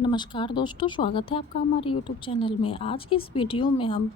नमस्कार दोस्तों, स्वागत है आपका हमारे YouTube चैनल में। आज की इस वीडियो में हम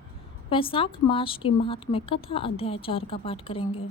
वैशाख मास की महात्म्य कथा अध्याय 4 का पाठ करेंगे।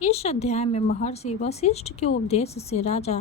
इस अध्याय में महर्षि वशिष्ठ के उपदेश से राजा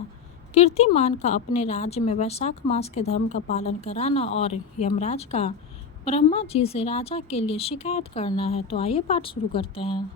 कीर्तिमान का अपने राज्य में वैशाख मास के धर्म का पालन कराना और यमराज का ब्रह्मा जी से राजा के लिए शिकायत करना है। तो आइए पाठ शुरू करते हैं।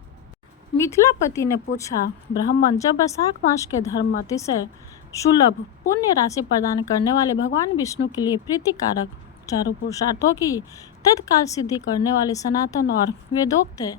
मिथिलापति ने पूछा, ब्राह्मण, जब वैशाख मास के धर्म अतिशय सुलभ पुण्य राशि प्रदान करने वाले भगवान विष्णु के लिए प्रीतिकारक चारों पुरुषार्थों की तत्काल सिद्धि करने वाले सनातन और वेदोक्त है,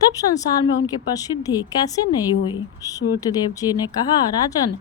तब संसार में उनकी प्रसिद्धि कैसे नहीं हुई। सूर्यदेव जी ने कहा, राजन,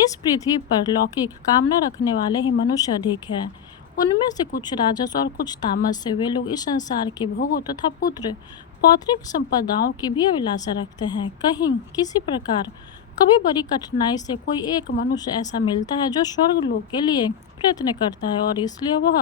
इस पृथ्वी पर लौकिक कामना रखने वाले ही मनुष्य अधिक है। उनमें से कुछ राजस और कुछ तामस से वे लोग इस संसार के भोगों तथा पुत्र पौत्रिक संपदाओं की भी अभिलाषा रखते हैं। कहीं किसी प्रकार कभी बड़ी कठिनाई से कोई एक मनुष्य ऐसा मिलता है जो स्वर्ग लोक के लिए प्रयत्न करता है और इसलिए वह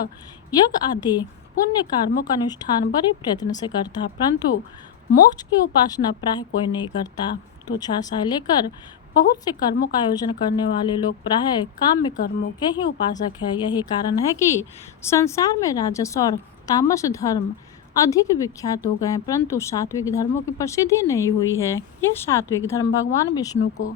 यज्ञ आदि पुण्य कर्मों का अनुष्ठान बड़े प्रयत्न से करता है, परंतु मोक्ष की उपासना प्राय कोई नहीं करता। तुच्छ आशा लेकर बहुत से कर्मों का आयोजन करने वाले लोग प्राय काम्य कर्मों के ही उपासक है। यही कारण है कि संसार में राजस और तामस धर्म अधिक विख्यात हो गए, परंतु सात्विक धर्मों की प्रसिद्धि नहीं हुई है। ये सात्विक धर्म भगवान विष्णु को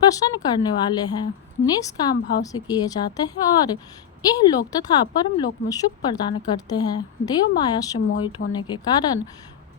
प्रसन्न करने वाले हैं, निष्काम भाव से किए जाते हैं और इन लोक तथा परम लोक में सुख प्रदान करते हैं। देव माया से मोहित होने के कारण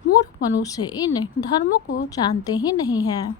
मूर्ख मनुष्य इन धर्मों को जानते ही नहीं है।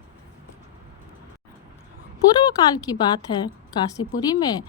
पूर्व काल की बात है, काशीपुरी में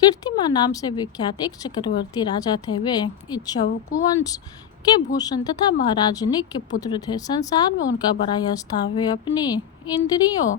कीर्तिमान नाम से विख्यात एक चक्रवर्ती राजा थे। वे इक्ष्वाकु वंश के भूषण तथा महाराज निक के पुत्र थे। संसार में उनका बड़ा यश था। वे अपनी इंद्रियों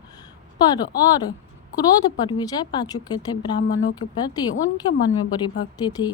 पर और क्रोध पर विजय पा चुके थे। ब्राह्मणों के प्रति उनके मन में बड़ी भक्ति थी।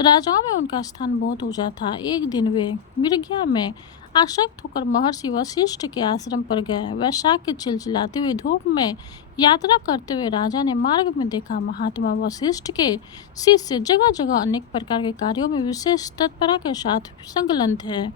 राजाओं में उनका स्थान बहुत ऊंचा था। एक दिन वे मृगया में आसक्त होकर महर्षि वशिष्ठ के आश्रम पर गए। वैशाख की चिलचिलाती हुई धूप में यात्रा करते हुए राजा ने मार्ग में देखा, महात्मा वशिष्ठ के शिष्य जगह जगह अनेक प्रकार के कार्यों में विशेष तत्परता के साथ संलग्न थे।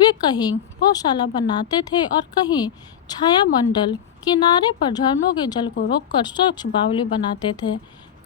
वे कहीं गौशाला बनाते थे और कहीं छाया मंडल किनारे पर झरनों के जल को रोककर स्वच्छ बावली बनाते थे।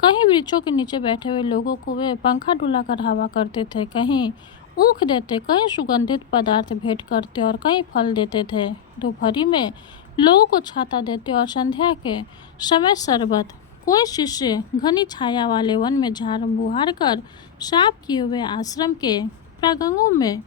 कहीं वृक्षों के नीचे बैठे हुए लोगों को वे पंखा डुलाकर हवा करते थे, कहीं ऊख देते, कहीं सुगंधित पदार्थ भेंट करते और कहीं फल देते थे। दोपहरी में लोगों को छाता देते और संध्या के समय शरबत। कोई शिष्य घनी छाया वाले वन में झाड़ बुहार कर साफ किए हुए आश्रम के प्रांगणों में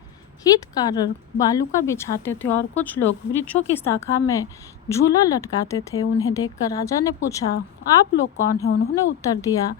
हितकारक बालुका बिछाते थे और कुछ लोग वृक्षों की शाखा में झूला लटकाते थे। उन्हें देखकर राजा ने पूछा, आप लोग कौन हैं? उन्होंने उत्तर दिया,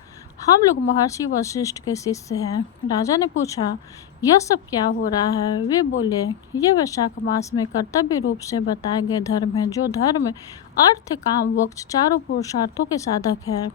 हम लोग महर्षि वशिष्ठ के शिष्य हैं। राजा ने पूछा, यह सब क्या हो रहा है? वे बोले, ये वैशाख मास में कर्तव्य रूप से बताए गए धर्म हैं, जो धर्म अर्थ काम मोक्ष चारों पुरुषार्थों के साधक है।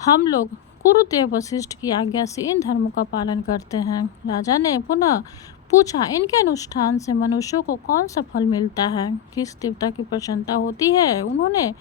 हम लोग गुरुदेव वशिष्ठ की आज्ञा से इन धर्मों का पालन करते हैं। राजा ने पुनः पूछा, इनके अनुष्ठान से मनुष्यों को कौन सा फल मिलता है? किस देवता की प्रसन्नता होती है? उन्होंने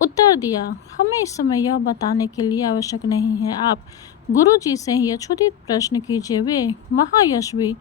उत्तर दिया, हमें इस समय यह बताने के लिए आवश्यक नहीं है। आप गुरु जी से ही यथोचित प्रश्न कीजिए। वे महायशवी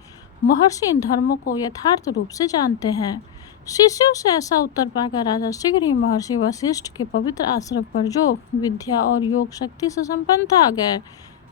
महर्षि इन धर्मों को यथार्थ रूप से जानते हैं। शिष्यों से ऐसा उत्तर पाकर राजा शीघ्र ही महर्षि वशिष्ठ के पवित्र आश्रम पर, जो विद्या और योग शक्ति से संपन्न था, गए।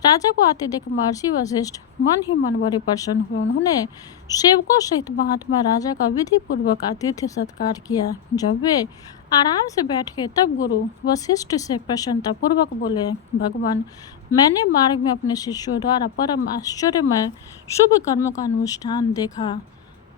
राजा को आते देख महर्षि वशिष्ठ मन ही मन बड़े प्रसन्न हुए। उन्होंने सेवकों सहित महात्मा राजा का विधि पूर्वक आतिथ्य सत्कार किया। जब वे आराम से बैठ गए तब गुरु वशिष्ठ से प्रसन्नता पूर्वक बोले, भगवान, मैंने मार्ग में अपने शिष्यों द्वारा परम आश्चर्यमय शुभ कर्मों का अनुष्ठान देखा,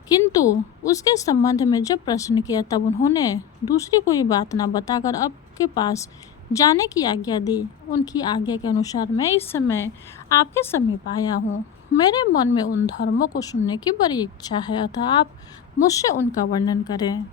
किंतु उसके संबंध में जब प्रश्न किया तब उन्होंने दूसरी कोई बात न बताकर आपके पास जाने की आज्ञा दी। उनकी आज्ञा के अनुसार मैं इस समय आपके समीप आया हूँ। मेरे मन में उन धर्मों को सुनने की बड़ी इच्छा है, अतः आप मुझसे उनका वर्णन करें।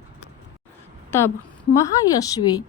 तब महायशवी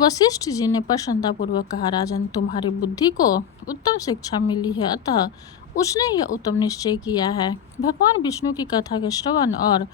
वशिष्ठ जी ने प्रसन्नतापूर्वक कहा, राजन, तुम्हारी बुद्धि को उत्तम शिक्षा मिली है, अतः उसने यह उत्तम निश्चय किया है। भगवान विष्णु की कथा के श्रवण और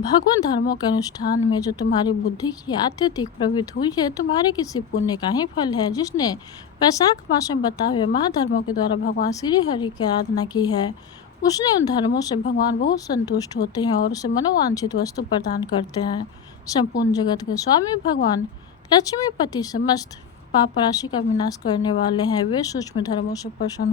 भगवान धर्मों के अनुष्ठान में जो तुम्हारी बुद्धि की अत्यधिक प्रवृत्ति हुई है, तुम्हारे किसी पुण्य का ही फल है, जिसने वैशाख मास में बताए हुए महाधर्मों के द्वारा भगवान श्री हरि की आराधना की है। उसने उन धर्मों से भगवान बहुत संतुष्ट होते हैं और उसे मनोवांछित वस्तु प्रदान करते हैं। संपूर्ण जगत के स्वामी भगवान लक्ष्मीपति समस्त पाप राशि का विनाश करने वाले हैं। वे सूक्ष्म धर्मों से प्रसन्न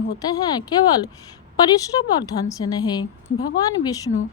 होते हैं, केवल परिश्रम और धन से नहीं। भगवान विष्णु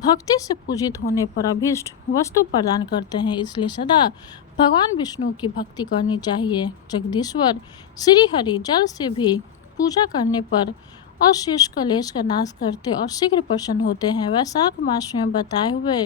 भक्ति से पूजित होने पर अभीष्ट वस्तु प्रदान करते हैं, इसलिए सदा भगवान विष्णु की भक्ति करनी चाहिए। जगदीश्वर श्री हरि जल से भी पूजा करने पर और शेष कलेश का नाश करते और शीघ्र प्रसन्न होते हैं। वैशाख मास में बताए हुए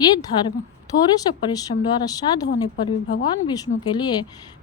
ये धर्म थोड़े से परिश्रम द्वारा साध होने पर भी भगवान विष्णु के लिए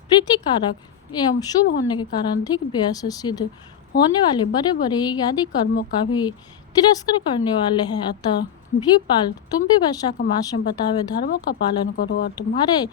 प्रीतिकारक एवं शुभ होने के कारण अधिक व्यय से सिद्ध होने वाले बड़े बड़े आदि कर्मों का भी तिरस्कार करने वाले हैं। अतः भीपाल, तुम भी वैशाख मास में बताए हुए धर्मों का पालन करो और तुम्हारे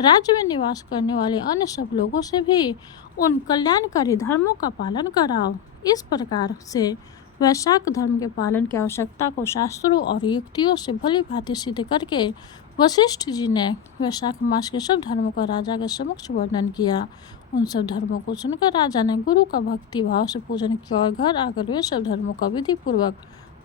राज्य में निवास करने वाले अन्य सब लोगों से भी उन कल्याणकारी धर्मों का पालन कराओ। इस प्रकार से वैशाख धर्म के पालन की आवश्यकता को शास्त्रों और युक्तियों से भली भांति सिद्ध करके वशिष्ठ जी ने वैशाख मास के सब धर्मों का राजा के समक्ष वर्णन किया। उन सब धर्मों को सुनकर राजा ने गुरु का भक्ति भाव से पूजन किया और घर आकर वे सब धर्मों का विधि पूर्वक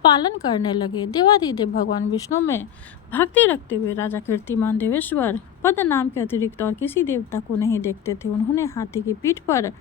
पालन करने लगे। देवादिदेव भगवान विष्णु में भक्ति रखते हुए राजा कीर्तिमान देवेश्वर पद नाम के अतिरिक्त और किसी देवता को नहीं देखते थे। उन्होंने हाथी की पीठ पर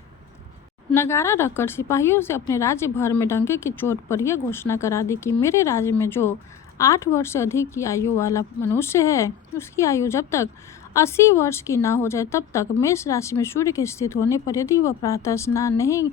नगारा रखकर सिपाहियों से अपने राज्य भर में डंके की चोट पर यह घोषणा करा दी कि मेरे राज्य में जो 8 वर्ष से अधिक की आयु वाला मनुष्य है, उसकी आयु जब तक 80 वर्ष की ना हो जाए तब तक मेष राशि में सूर्य के स्थित होने पर यदि वह प्रातः स्नान नहीं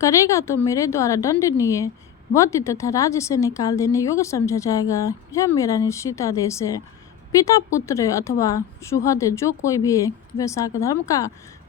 करेगा तो मेरे द्वारा दंडनीय, बद्ध तथा राज्य से निकाल देने योग्य समझा जाएगा। यह मेरा निश्चित आदेश है। पिता, पुत्र अथवा सुहृद जो कोई भी वैशाख धर्म का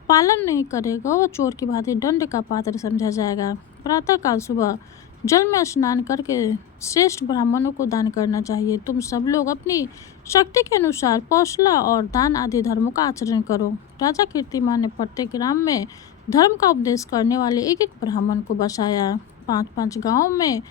पालन नहीं करेगा वह चोर की भांति दंड का पात्र समझा जाएगा। प्रातःकाल सुबह जल में स्नान करके श्रेष्ठ ब्राह्मणों को दान करना चाहिए। तुम सब लोग अपनी शक्ति के अनुसार पौषला और दान आदि धर्मों का आचरण करो। राजा कीर्तिमान ने प्रत्येक ग्राम में धर्म का उपदेश करने वाले एक एक ब्राह्मण को बसाया। 5-5 गाँव में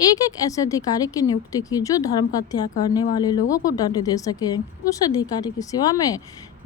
एक एक ऐसे अधिकारी की नियुक्ति की जो धर्म का त्याग करने वाले लोगों को दंड दे सके। उस अधिकारी की सेवा में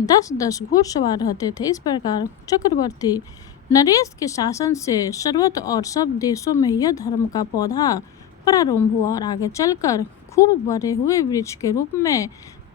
10-10 घुड़सवार रहते थे। इस प्रकार चक्रवर्ती नरेश के शासन से सर्वत्र और सब देशों में यह धर्म का पौधा प्रारंभ हुआ और आगे चलकर खूब बड़े हुए वृक्ष के रूप में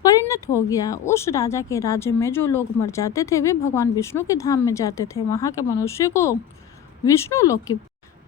परिणत हो गया। उस राजा के राज्य में जो लोग मर जाते थे वे भगवान विष्णु के धाम में जाते थे। वहाँ के मनुष्य को विष्णु लोक की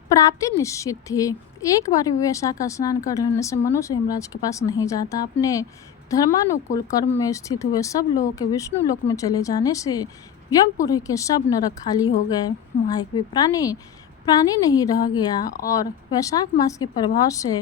प्राप्ति निश्चित थी। एक बार वैशाख का स्नान कर लेने से मनुष्य यमराज के पास नहीं जाता। अपने धर्मानुकूल कर्म में स्थित हुए सब लोगों के विष्णु लोक में चले जाने से यमपुरी के सब नरक खाली हो गए। वहाँ एक भी प्राणी नहीं रह गया और वैशाख मास के प्रभाव से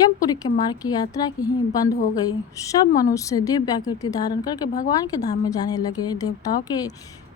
यमपुरी के मार्ग की यात्रा की ही बंद हो गई। सब मनुष्य दिव्य आकृति धारण करके भगवान के धाम में जाने लगे। देवताओं के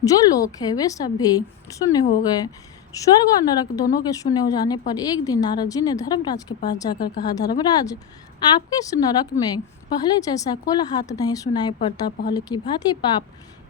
जो लोक है वे सब भी शून्य हो गए। स्वर्ग और नरक दोनों के शून्य हो जाने पर एक दिन नारद जी ने धर्मराज के पास जाकर कहा, धर्मराज, आपके इस नरक में पहले जैसा कोलाहल नहीं सुनाई पड़ता। पहले की भांति पाप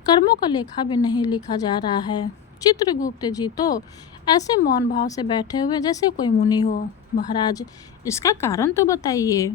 कर्मों का लेखा भी नहीं लिखा जा रहा है। चित्रगुप्त जी तो ऐसे मौन भाव से बैठे हुए जैसे कोई मुनि हो। महाराज, इसका कारण तो बताइए।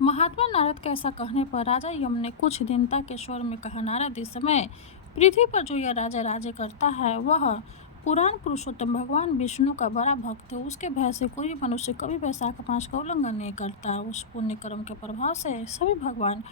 महात्मा नारद के ऐसा कहने पर राजा यम ने कुछ दीनता के स्वर में कहा, नारद, इस समय पृथ्वी पर जो यह राजा राज्य करता है वह पुराण पुरुषोत्तम भगवान विष्णु का बड़ा भक्त है। उसके भय से कोई मनुष्य कभी वैशाख मास का उल्लंघन नहीं करता। उस पुण्य कर्म के प्रभाव से सभी भगवान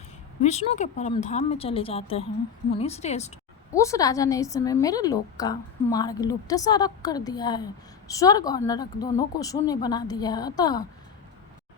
विष्णु के परम धाम में चले जाते हैं। मुनि श्रेष्ठ, उस राजा ने इस समय मेरे लोक का मार्ग लुप्त सा रख कर दिया है। स्वर्ग और नरक दोनों को शून्य बना दिया है। अतः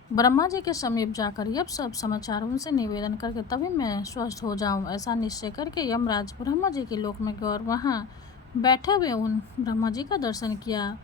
ब्रह्मा जी के समीप जाकर यह सब समाचार उनसे निवेदन करके तभी मैं स्वस्थ हो जाऊं। ऐसा निश्चय करके यमराज ब्रह्मा जी के लोक में गए और वहाँ बैठे हुए उन ब्रह्मा जी का दर्शन किया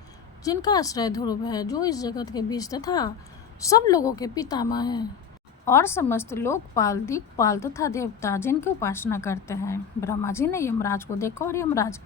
जिनका आश्रय ध्रुव है, जो इस जगत के बीच तथा सब लोगों के पितामह हैं और समस्त लोकपाल, दिक्पाल तथा देवता जिनकी उपासना करते हैं। ब्रह्मा जी ने यमराज को देखा और यमराज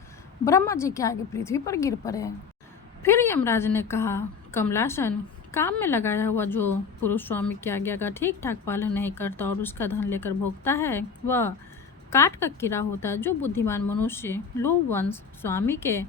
ब्रह्मा जी के आगे पृथ्वी पर गिर पड़े। फिर यमराज ने कहा, कमलासन, काम में लगाया हुआ जो पुरुष स्वामी की आज्ञा का ठीक ठाक पालन नहीं करता और उसका धन लेकर भोगता है वह काट का कीड़ा होता है। जो बुद्धिमान मनुष्य लोभवंश स्वामी के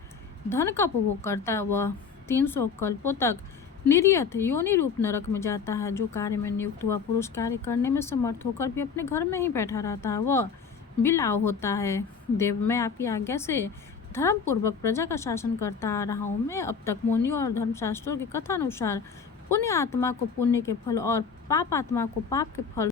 धन का उपभोग करता है वह 300 कल्पों तक निर्यत योनि रूप नरक में जाता है। जो कार्य में नियुक्त हुआ पुरुष कार्य करने में समर्थ होकर भी अपने घर में ही बैठा रहता है वह बिलाव होता है। देव, मैं आपकी आज्ञा से धर्म पूर्वक प्रजा का शासन करता आ रहा हूँ। मैं अब तक मुनियों और धर्मशास्त्रों की कथा अनुसार पुण्य आत्मा को पुण्य के फल और पाप आत्मा को पाप के फल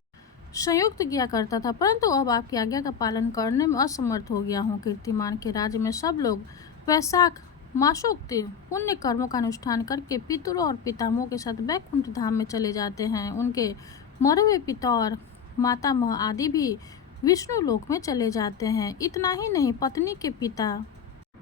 संयुक्त किया करता था, परंतु अब आपकी आज्ञा का पालन करने में असमर्थ हो गया हूँ। कीर्तिमान के राज्य में सब लोग वैशाख मासोक्त पुण्य कर्मों का अनुष्ठान करके पितरों और पितामहों के साथ वैकुंठ धाम में चले जाते हैं। उनके मरे हुए पिता और मातामह आदि भी विष्णु लोक में चले जाते हैं। इतना ही नहीं, पत्नी के पिता,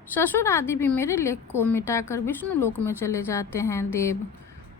ससुर आदि भी मेरे लेख को मिटाकर विष्णु लोक में चले जाते हैं। देव,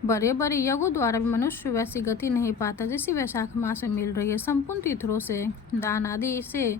बड़े बड़े यज्ञों द्वारा भी मनुष्य वैसी गति नहीं पाता जैसी वैशाख मास में मिल रही है। संपूर्ण तीर्थों से, दान आदि से,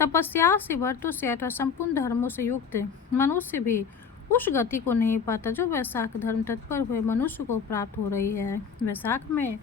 तपस्या से, व्रतों से अथवा संपूर्ण धर्मों से युक्त मनुष्य भी उस गति को नहीं पाता जो वैशाख धर्म तत्पर हुए मनुष्य को प्राप्त हो रही है। वैशाख में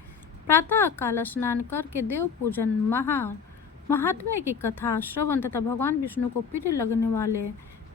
प्रातः काल स्नान करके देव पूजन, महात्म्य की कथा श्रवण तथा भगवान विष्णु को प्रिय लगने वाले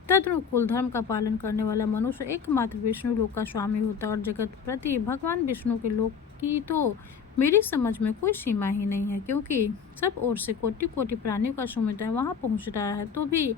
तदनुकूल धर्म का पालन करने वाला मनुष्य एकमात्र विष्णु लोक का स्वामी होता है। और जगत प्रति भगवान विष्णु के लोक की तो मेरी समझ में कोई सीमा ही नहीं है, क्योंकि सब ओर से कोटि कोटि प्राणियों का समुदाय वहाँ पहुँच रहा है तो भी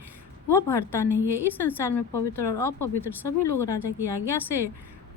वह भरता नहीं है। इस संसार में पवित्र और अपवित्र सभी लोग राजा की आज्ञा से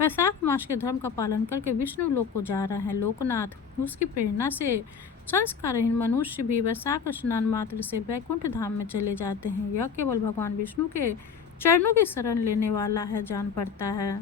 वैशाख मास के धर्म का पालन करके विष्णु लोक को जा रहा है। लोकनाथ, उसकी प्रेरणा से संस्कारहीन मनुष्य भी वैशाख स्नान मात्र से वैकुंठ धाम में चले जाते हैं। यह केवल भगवान विष्णु के चरणों की शरण लेने वाला है जान पड़ता है।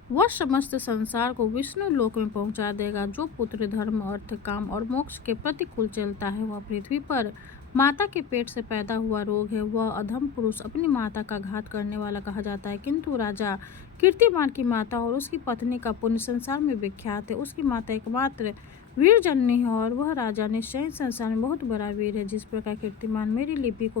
वह समस्त संसार को विष्णु लोक में पहुंचा देगा। जो पुत्र धर्म, अर्थ, काम और मोक्ष के प्रतिकूल चलता है वह पृथ्वी पर माता के पेट से पैदा हुआ रोग है। वह अधम पुरुष अपनी माता का घात करने वाला कहा जाता है। किंतु राजा कीर्तिमान की माता और उसकी पत्नी का पुण्य संसार में विख्यात है। उसकी माता एकमात्र वीर जननी है और वह राजा निश्चय संसार में बहुत बड़ा वीर है। जिस प्रकार कीर्तिमान मेरी लिपि को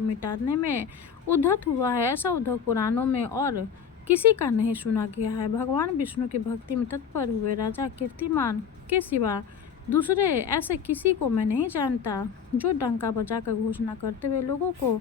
मिटाने में उद्धत हुआ है, ऐसा उद्धव पुराणों में और किसी का नहीं सुना गया है। भगवान विष्णु की भक्ति में तत्पर हुए राजा कीर्तिमान के सिवा दूसरे ऐसे किसी को मैं नहीं जानता जो डंका बजाकर घोषणा करते हुए लोगों को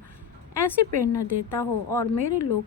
ऐसी प्रेरणा देता हो और मेरे लोग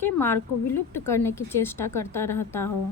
के मार्ग को विलुप्त करने की चेष्टा करता रहता हो।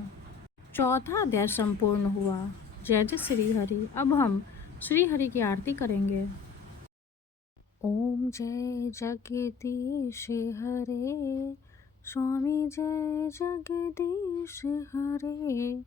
चौथा अध्याय संपूर्ण हुआ। जय जय श्री हरि। अब हम श्री हरि की आरती करेंगे। ओम जय जगदीश हरे, स्वामी जय जगदीश हरे।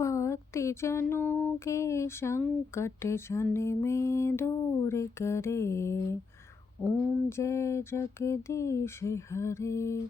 भक्ति जनों के संकट जन में दूर करे। ओम जय जगदीश हरे।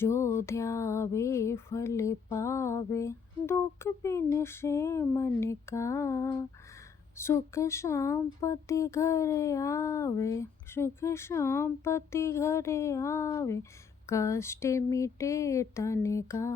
जो ध्यावे फल पावे, दुख बिन से मन का। सुख शांति घर आवे, सुख शांति घर आवे। कष्ट मिटे तन का।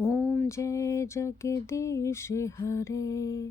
ओम जय जगदीश हरे।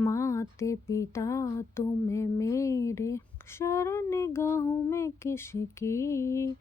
माते पिता तुम मेरे, शरण गहूँ में किसकी।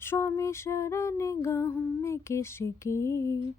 स्वामी शरण गहूँ में किसकी।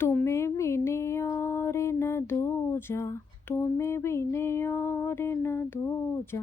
तुम्हें बिने और न दूजा, तुम्हें बिने और न दूजा।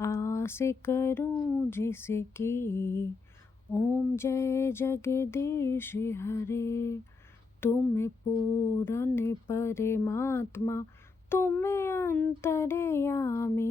आस करूं जिसकी। ओम जय जगदीश हरे। तुम पूर्ण परमात्मा, तुम अंतर्यामी।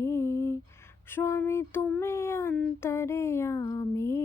स्वामी तुम अंतर्यामी।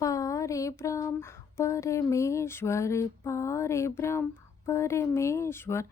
पारे ब्रह्म परमेश्वर, पारे ब्रह्म परमेश्वर।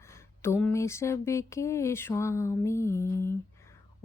तुम सबके स्वामी।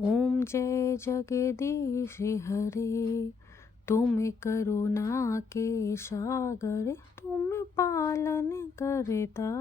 ओम जय जगदीश हरे। तुम करुणा के सागर, तुम पालन करता।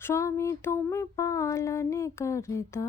स्वामी तुम पालन करता।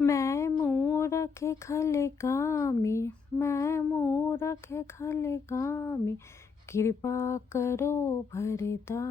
मैं मूरख खल कामी, मैं मूरख खल कामी। कृपा करो भरता।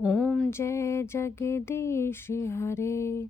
ओम जय जगदीश हरे।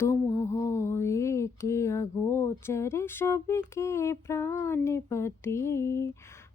तुम हो एक अगोचर, सबके प्राणपति।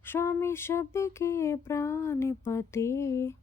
स्वामी सबके प्राणपति।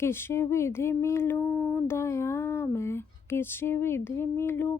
किस विधि मिलूं दया में, किस विधि मिलूं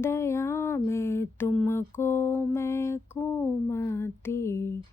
दया में। तुमको मैं कुमति।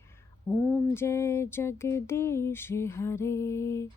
ओम जय जगदीश हरे।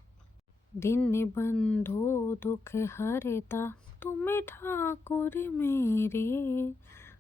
दिन बंधु दुख हरता, तुम ठाकुर मेरे।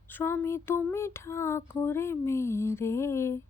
स्वामी तुम ठाकुर मेरे।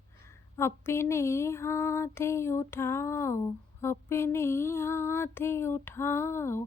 अपने हाथ उठाओ, अपने हाथ उठाओ।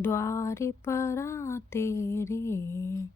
द्वार पर तेरे।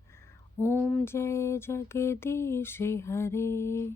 ओम जय जगदीश हरे।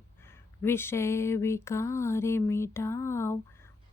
विषय विकार मिटाओ,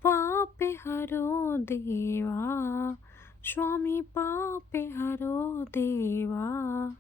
पाप हरो देवा। स्वामी पाप हरो देवा।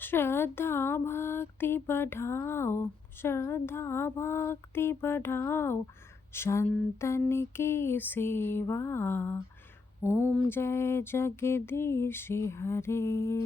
श्रद्धा भक्ति बढ़ाओ, श्रद्धा भक्ति बढ़ाओ, संतन की सेवा। ओम जय जगदीश हरे।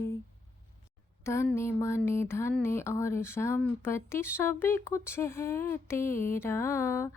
तन मन धन और संपत्ति सब कुछ है तेरा।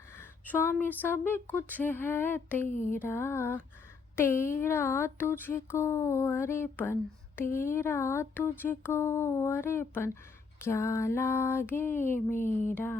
स्वामी सब कुछ है तेरा। तेरा तुझको अर्पण, तेरा तुझको अर्पण, क्या लागे मेरा।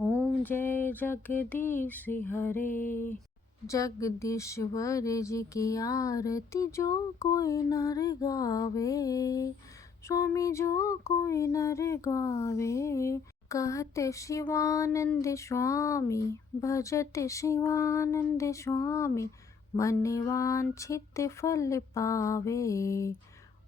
ओम जय जगदीश हरे। जगदीश्वर जी की आरती जो कोई नर गावे। स्वामी जो कोई नर गावे। कहते शिवानंद स्वामी, भजते शिवानंद स्वामी, मन वांछित फल पावे।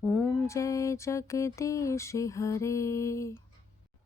ओम जय जगदीश हरे।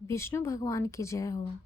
विष्णु भगवान की जय हो।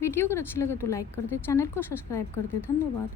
वीडियो अगर अच्छी लगे तो लाइक कर दे, चैनल को सब्सक्राइब कर दे। धन्यवाद।